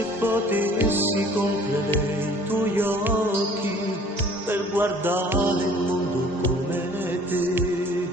Se potessi comprare i tuoi occhi per guardare il mondo come te,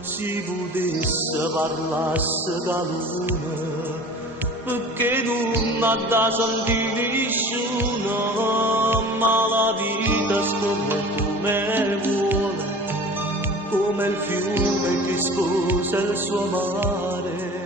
si potesse parlasse da luna, perché non ha da sentire nessuno, ma la vita scorre come vuole, come il fiume che sposa il suo mare.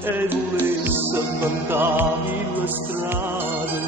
E volesse inventare le strade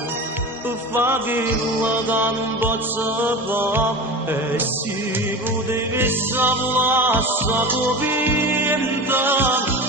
per fare quello che non posso fare. E si potesse volare coperta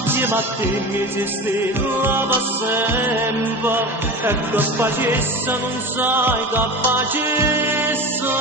insieme a te mi si stella per sempre, e che facesse non sai che facesse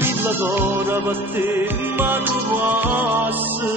mille cose per te ma non posso.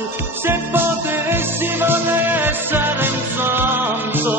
Se potessi essere un santo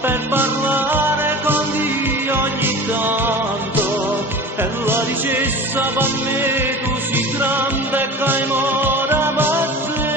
per parlare con Dio ogni tanto, e la ricetta per me tu sei grande che hai mora per te.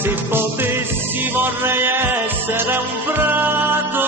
Se potessi vorrei essere un prato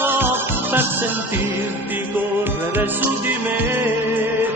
per sentirti correre su di me,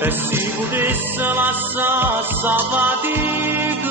e si potesse lasciare sa fatica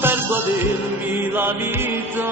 per godermi la vita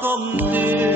con te.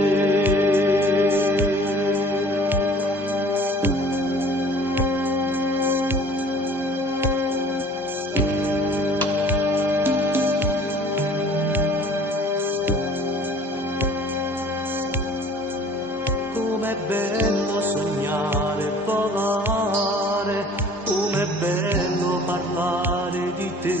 Com'è bello sognare e volare, com'è bello parlare di te.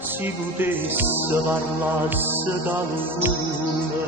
Si potesse parlasse da luna,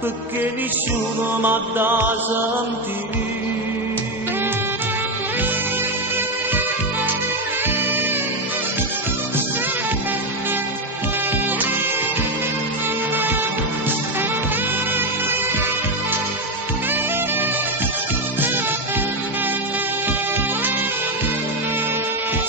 perché nessuno m'ha da sentire.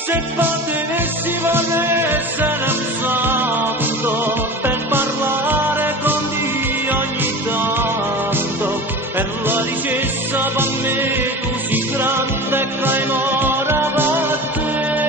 Se potessi essere un santo per parlare con Dio ogni tanto, per la ricetta per me tu sei grande che hai mora per te.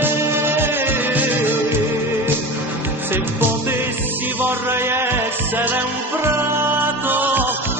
Se potessi vorrei essere un prato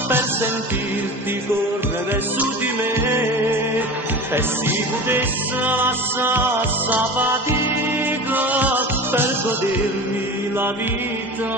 per sentirti correre su di me, e si potesse lasciare sa fatica per godermi la vita.